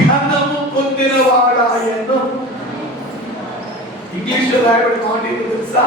ఘనము పొందిన వాడాయను. ఇంగ్లీష్ లో రాయబడిన మాట ఏంటో తెలుసా?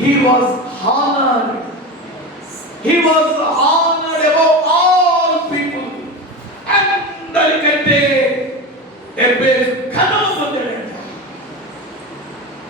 He was honored. He was honored above all people. అందరికంటే ఎబ్బేసు ఘనము పొందాడంట.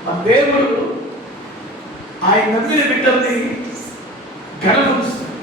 ఆ దేవుడు ఆయన నమ్మిన బిడ్డల్ని ఘనపరుస్తాడు,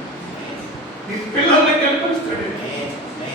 నీ పిల్లల్ని ఘనపరుస్తాడు.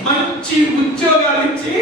మంచి ఉద్యోగాలు ఇచ్చి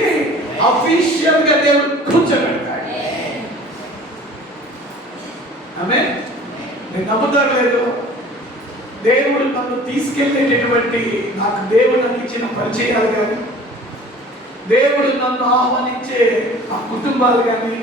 అఫీషియల్ గా దేవుడు కూర్చోబెడతాడు. ఆమె నేను నమ్ముతారు లేదు, దేవుడు నన్ను తీసుకెళ్ళేటటువంటి, నాకు దేవుడు నన్ను ఇచ్చిన పరిచయాలు కానీ, దేవుడు నన్ను ఆహ్వానించే ఆ కుటుంబాలు కానీ,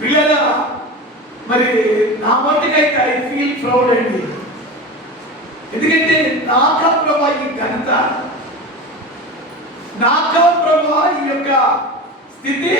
పిల్లల మరి నా మట్టుకైతే ఐ ఫీల్ ప్రౌడ్ అండి. ఎందుకంటే నాకా ప్రభా ఈ ఘనత, నాకా ప్రభా ఈ యొక్క స్థితి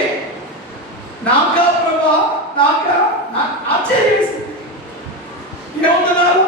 నాకా ప్రభా, నాకా ఆశ్చర్య. ఏమవుతున్నారు?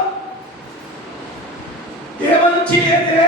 ఏమంచి లేదే,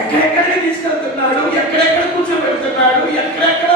ఎక్కడెక్కడికి తీసుకెళ్తున్నాడు, ఎక్కడెక్కడ కూర్చోబెడుతున్నాడు, ఎక్కడెక్కడ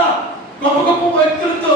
గొప్ప గొప్ప వ్యక్తులతో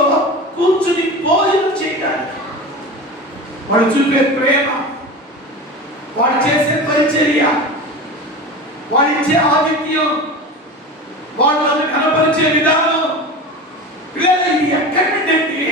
కూర్చుని భోజనం చేయడానికి. వాడు చూపే ప్రేమ, వాడు చేసే పరిచర్య, వాడిచ్చే ఆతిథ్యం, వాడు నన్ను కనపరిచే విధానం, ఇది ఎక్కడి నుండి?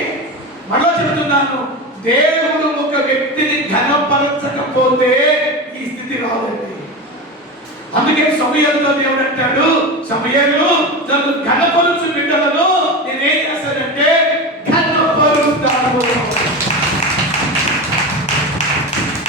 మరో చెబుతున్నాను, దేవుడు ఒక వ్యక్తిని ఘనపరచకపోతే ఈ స్థితి రాదండి. అందుకే సమూయేలుతో దేవుడు అంటాడు, సమూయేలు నన్ను ఘనపరచు బిడ్డలను నేనేం చేస్తానంటే ఘనపరుస్తాను.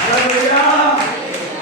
హల్లెలూయా,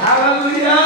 హల్లెలూయా.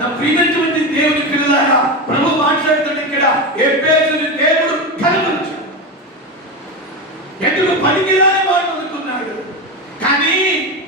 నా ప్రియమైనటువంటి దేవుని పిల్లలారా, ప్రభు మాట్లాడుతాడు ఇక్కడ, ఎబ్బేసుని దేవుడు ఘనపరచు. ఎందుకు? పనికిరాని వాడు అనుకున్నాడు, కానీ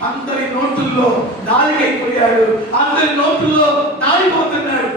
అందరి నోటుల్లో నాలుగైపోయాడు, అందరి నోటుల్లో నాలిపోతున్నాడు.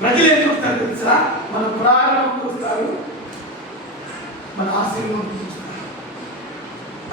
ప్రజలు ఏం చూస్తారు తెలుసా? మన ప్రారంభం చూస్తారు, మన ఆశీర్వాదం చూస్తారు.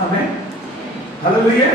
ఆమేన్, హల్లెలూయా.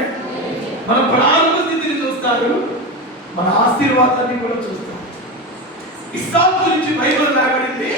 మన ప్రారంభ స్థితిని చూస్తారు, మన ఆశీర్వాదాన్ని కూడా చూస్తారు. ఇస్సాకు గురించి బైబిల్ రాబడింది.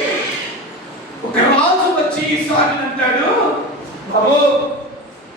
ఒక రాజు వచ్చి ఇస్సాకుని అంటాడు, బాబు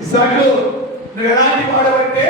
ఇస్సాకు, నువ్వు ఎలాంటి వాడవంటే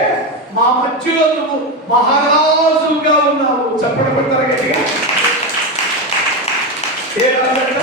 మా మధ్యలో నువ్వు మహారాజుగా ఉన్నావు. చెప్పడం పడతారు గట్టిగా. ఏ రాజంట?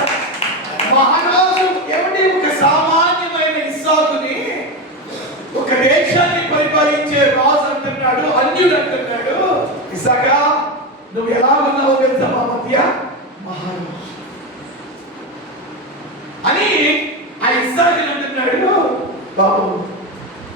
మహారాజు. ఏమిటి? ఒక సామాన్యమైన ఇస్సాకుని ఒక దేశాన్ని పరిపాలించే రాజు అంటున్నాడు, అన్యుడు అంటున్నాడు. ఇస్సాకా, నువ్వు ఎలా ఉన్నావు తెలుసా? మా మధ్య మహారాజు అని ఆ ఇస్సాకుని అంటున్నాడు. బాబు,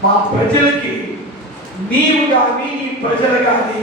మా ప్రజలకి నీవు కానీ నీ ప్రజలు కానీ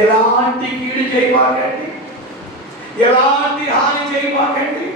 ఎలాంటి కీడు చేయబాకండి, ఎలాంటి హాని చేయబాకండి.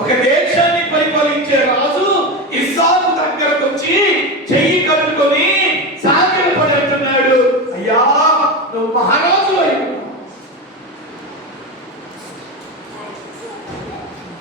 ఒక దేశాన్ని పరిపాలించే రాజు ఇస్సాకు దగ్గరకు వచ్చి చెయ్యి కట్టుకొని సాగిల పడుతున్నాడు, అయ్యా నువ్వు మహారాజు అయ్యా.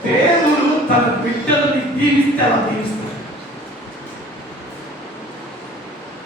దేవుడు తన బిడ్డలని దీవిస్తే అలా దీవిస్తాడు,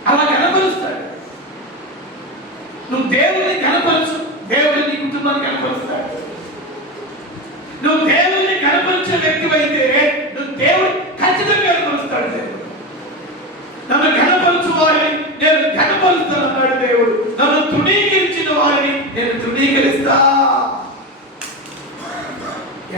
అలా కనపరుస్తాడు. నువ్వు దేవుడిని కనపరచు, దేవుడు నీ కుటుంబాన్ని కనపరుస్తాడు. నువ్వు దేవుడిని కనపరిచే వ్యక్తి అయితే నువ్వు దేవుడు ఖచ్చితంగా కనపరుస్తాడు. దేవుడు నన్ను కనపరచు వారిని నేను కనపరుస్తాను అన్నాడు దేవుడు. నన్ను తృణీకరించిన వారిని నేను తృణీకరిస్తా.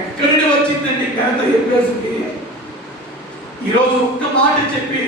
ఎక్కడి నుండి వచ్చిందండి ఘనత ఎబ్బేసుకి? ఈరోజు ఒక్క మాట చెప్పి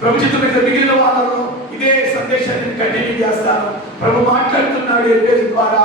ప్రభుత్వం మీద మిగిలిన వాళ్ళలో ఇదే సందేశాన్ని కంటిన్యూ చేస్తాను. ప్రభు మాట్లాడుతున్నాడు ఎబ్బేసు ద్వారా.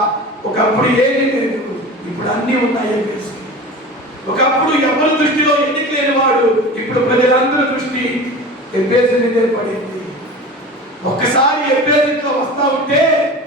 ఒకప్పుడు ఏమీ లేదు, ఇప్పుడు అన్నీ ఉన్నాయి ఎబ్బేసు. ఒకప్పుడు ఎవరి దృష్టిలో ఎన్నిక లేని వాడు, ఇప్పుడు ప్రజలందరి దృష్టి ఎబ్బేసు మీదే పడింది. ఒక్కసారి ఎబ్బేసు ఇంట్లో వస్తా ఉంటే,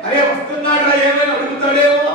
అరే వస్తున్నాడు, ఏమైనా అడుగుతాడేమో,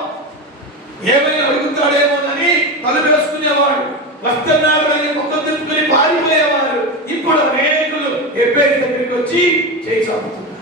ఏమైనా అడుగుతాడేమోనని తలుపు వేసుకునేవాడు. వస్తున్నాడు అని ముఖం తిప్పుకొని పారిపోయేవారు. ఇప్పుడు అనేకులు ఎబ్బేసు దగ్గరికి వచ్చి చేయి చాపుతున్నారు.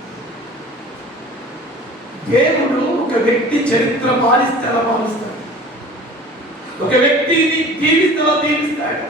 దేవుడు ఒక వ్యక్తి చరిత్ర మారిస్తే అలా మారుస్తాడు, ఒక వ్యక్తిని దీవిస్తే దీవిస్తాడు.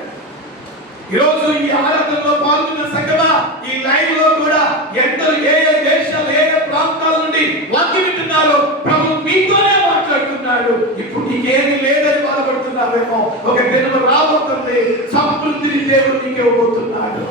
ఈరోజు ఈ ఆరాధనలో పాల్గొన్న సంగమా, ఈ లైవ్ లో కూడా ఎందరో ఏ ఏ దేశాలు ఏ ఏ ప్రాంతాల నుండి వాక్యం వింటున్నారో ప్రభు మీతోనే మాట్లాడుతున్నాడు. ఇప్పుడు నీకేమీ లేదని బాధపడుతున్నావేమో, ఒక దినం రాబోతుంది, సమృద్ధిని దేవుడు నీకు ఇవ్వబోతున్నాడు.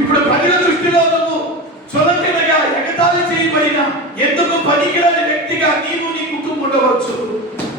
ఇప్పుడు ప్రజల దృష్టిలో నువ్వు చులకనగా ఎగతాళి చేయబడిన ఎందుకు పనికిరాని వ్యక్తిగా నీవు నీ కుటుంబం ఉండవచ్చు.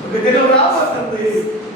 ఒక దినం రాబోతుంది,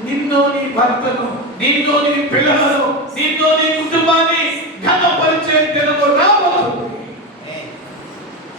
నిన్ను నీ భర్తను, నిన్ను నీ పిల్లలను, నిన్ను నీ కుటుంబాన్ని ఘనపరిచే దినము రాబోతుంది.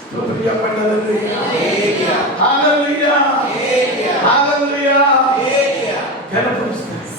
స్తోత్రం చెప్పండి. హల్లెలూయా, హల్లెలూయా, హల్లెలూయా. ఘనపరుస్తాడు,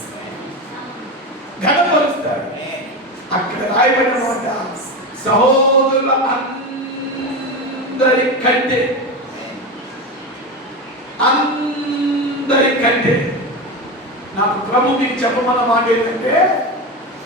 ఘనపరుస్తాడు. అక్కడ రాయబడిన మాట, సహోదరుల అందరికంటే నాకు ప్రభు మీకు చెప్పమన్న మాట ఏంటంటే,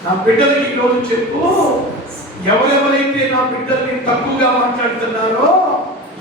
నా బిడ్డలకి ఈరోజు చెప్పు, ఎవరెవరైతే నా బిడ్డల్ని తక్కువగా మాట్లాడుతున్నారో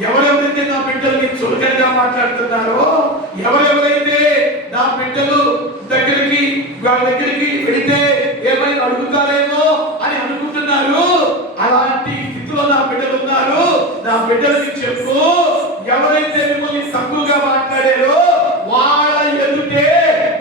ఎవరెవరైతే నా బిడ్డల్ని చులకనగా మాట్లాడుతున్నారో, ఎవరెవరైతే నా బిడ్డలు వాళ్ళ దగ్గరికి వెళితే ఏమైనా అడుగుతారేమో అని అనుకుంటున్నారు, అలాంటి స్థితిలో నా బిడ్డలు ఉన్నారు. నా బిడ్డలకి చెప్పు, ఎవరైతే మిమ్మల్ని తక్కువగా మాట్లాడారో వాళ్ళ ఎదుటే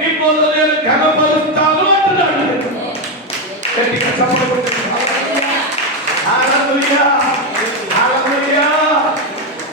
మిమ్మల్ని నేను ఘనపరుస్తాను అంటున్నాడు.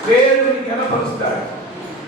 దేవుని కనపరుస్తాడు,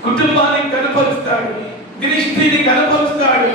కుటుంబాన్ని కనపరుస్తాడు, దృష్టిని కనపరుస్తాడు,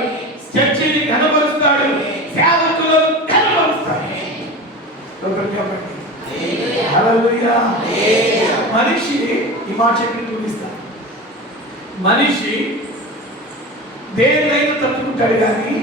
చర్చిని కనపరుస్తాడు, సేవకులను కనపరుస్తాడు. మనిషి ఈ మాట చెప్పి చూపిస్తాడు. మనిషి దేన్నైనా తట్టుకుంటాడు, కానీ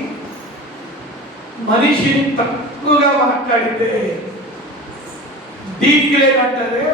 మనిషిని తక్కువగా మాట్లాడితే డీ గ్రేడ్ అంటారే.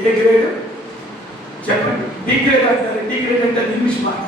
ఏ గ్రేడ్ చెప్పండి? డీ గ్రేడ్ అంటారు. డీ గ్రేడ్ అంటే ఇంగ్లీష్ మాట.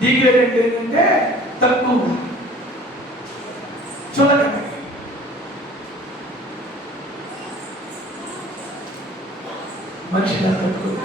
డీ గ్రేడ్ అంటే ఏంటంటే తక్కువ, చూడకండి. మనిషి తక్కువ.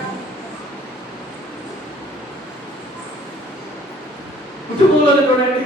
కుటుంబంలో చూడండి,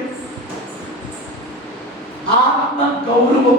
ఆత్మ గౌరవము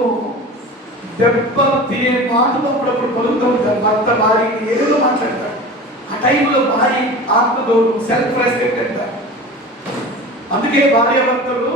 దెబ్బ తినే మాటలు అప్పుడప్పుడు పలుకుతూ ఉంటారు. భర్త భార్యని ఏదో మాట్లాడతారు. ఆ టైంలో భార్య ఆత్మ గౌరవం, సెల్ఫ్ రెస్పెక్ట్ అంటారు. అందుకే భార్య భర్తలు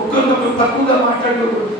ఒకరినొకరు తక్కువగా మాట్లాడకూడదు.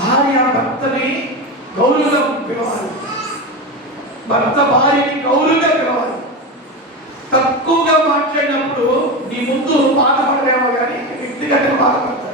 భార్య భర్తని గౌరవంగా పిలవాలి, భర్త భార్యని గౌరవంగా పిలవాలి. తక్కువగా మాట్లాడినప్పుడు నీ ముందు బాధపడలేమో కానీ వ్యక్తిగతంగా బాధపడతారు.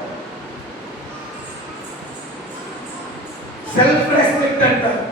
సెల్ఫ్ రెస్పెక్ట్ అంటారు,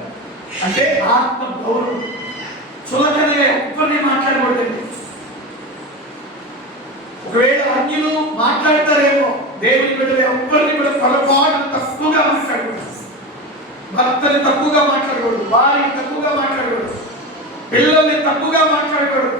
అంటే ఆత్మ గౌరవం. చులకనగా ఎవరిని మాట్లాడకూడదండి. ఒకవేళ అన్యులు మాట్లాడతారేమో, దేవుని బిడ్డలు ఎవరిని కూడా పొరపాటు తక్కువగా మాట్లాడకూడదు. భర్తని తక్కువగా మాట్లాడకూడదు, భార్యని తక్కువగా మాట్లాడకూడదు, పిల్లల్ని తక్కువగా మాట్లాడకూడదు.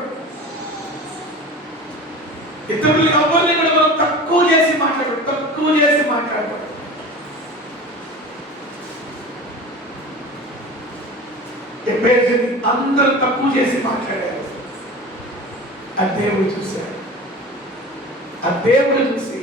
ఇతరులు ఎవరిని కూడా మనం తక్కువ చేసి మాట్లాడకూడదు. అందరూ తక్కువ చేసి మాట్లాడారు. ఆ దేవుడు చూశాడు. ఆ దేవుడు చూసి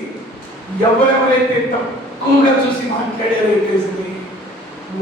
ఎవరెవరైతే తక్కువగా చూసి మాట్లాడారో ఎబ్బేసుని,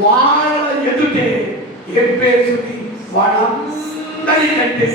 వాళ్ళ ఎదుటే ఎబ్బేసుని వాళ్ళందరికంటే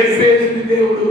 ఎబ్బేసుని దేవుడు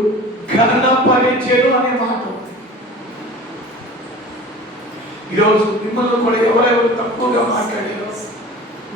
ఘనపరిచెను అనే మాట. ఈరోజు మిమ్మల్ని కూడా ఎవరెవరు తక్కువగా మాట్లాడారో,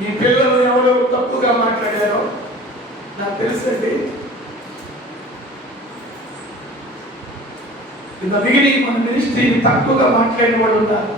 మీ పిల్లలు ఎవరెవరు తప్పుగా మాట్లాడారో నాకు తెలుసండి. ఇన్ ద బిగినింగ్ మన మినిస్ట్రీని తక్కువగా మాట్లాడిన వాళ్ళు ఉన్నారు.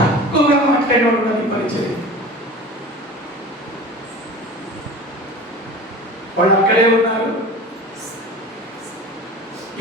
తక్కువగా మాట్లాడిన వాళ్ళు ఉన్నారు. ఈ పరిచయం వాళ్ళు అక్కడే ఉన్నారు.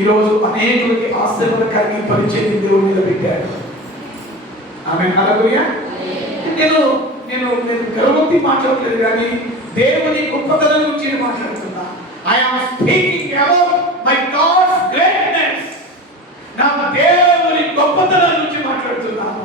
ఈరోజు అనేకులకి ఆశీర్వాదకరంగా పరిచయం దేవుడు మీద పెట్టాడు. ఆమె హల్లెలూయా. నేను నేను నేను గర్వపడి మాట్లాడలేదు, కానీ దేవుని గొప్పతనం గురించి మాట్లాడుతున్నా. I am speaking about my God's greatness. నా దేవుని గొప్పతనం గురించి మాట్లాడుతున్నాను.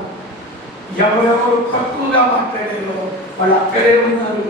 ఎవరెవరు తక్కువగా మాట్లాడారో వాళ్ళు అక్కడే ఉన్నారు.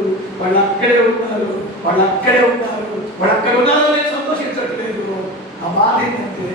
వాళ్ళు అక్కడే ఉన్నారని సంతోషించట్లేదు. ఆ బాధ ఏంటంటే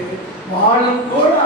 వాళ్ళు కూడా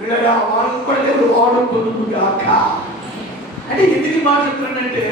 దేవుడు వాడుకోనుగాక అంటే ఎందుకు మాట్లాడుతున్నానంటే,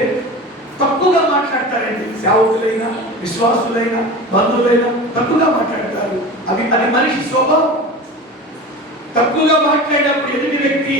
తక్కువగా మాట్లాడతారండి. సేవకులైనా, విశ్వాసులైనా, బంధువులైనా తక్కువగా మాట్లాడతారు. అది మనిషి స్వభావం. తక్కువగా మాట్లాడేటప్పుడు ఎదుటి వ్యక్తి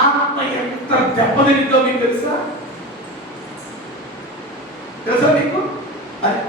ఆత్మ ఎంత దెబ్బతిందో మీకు తెలుసా మీకు?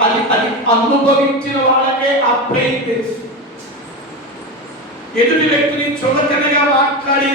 అది అనుభవించిన వాళ్ళకే ఆ పెయిన్ తెలుసు. ఎదుటి వ్యక్తిని చులకనగా మాట్లాడి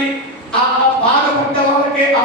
ఆ బాధపడ్డ వాళ్ళకే ఆ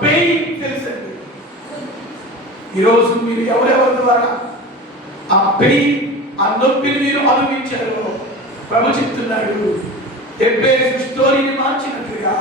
పెయిన్ తెలుసండి. ఈరోజు మీరు ఎవరెవరి ద్వారా ఆ పెయిన్, ఆ నొప్పిని మీరు అనుభవించారో ప్రభు చెప్తున్నాడు. ఎబ్బేసు స్టోరీని మార్చినట్లుగా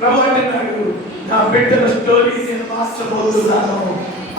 ప్రభు అంటున్నాడు, నా బిడ్డల స్టోరీ నేను మార్చబోతున్నాను.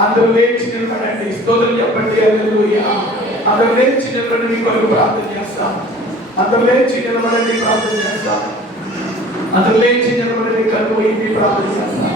అందరూ లేచి నిలబడండి, స్తోత్రం చెప్పండి. హల్లెలూయా. అందరూ లేచి నిలబడి మీ కొరకు ప్రార్థన చేస్తాం. అందరూ లేచి నిలబడండి, ప్రార్థన చేస్తాం. అందరూ లేచి నిలబడి కళ్ళు పోయి ప్రార్థన చేస్తాం.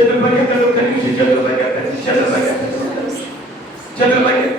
చేతులు పరిగెత్తాడు, కనీసం చేతులు పరిగెత్తాడు, చేతులు పరిగెత్తాడు, చేతులు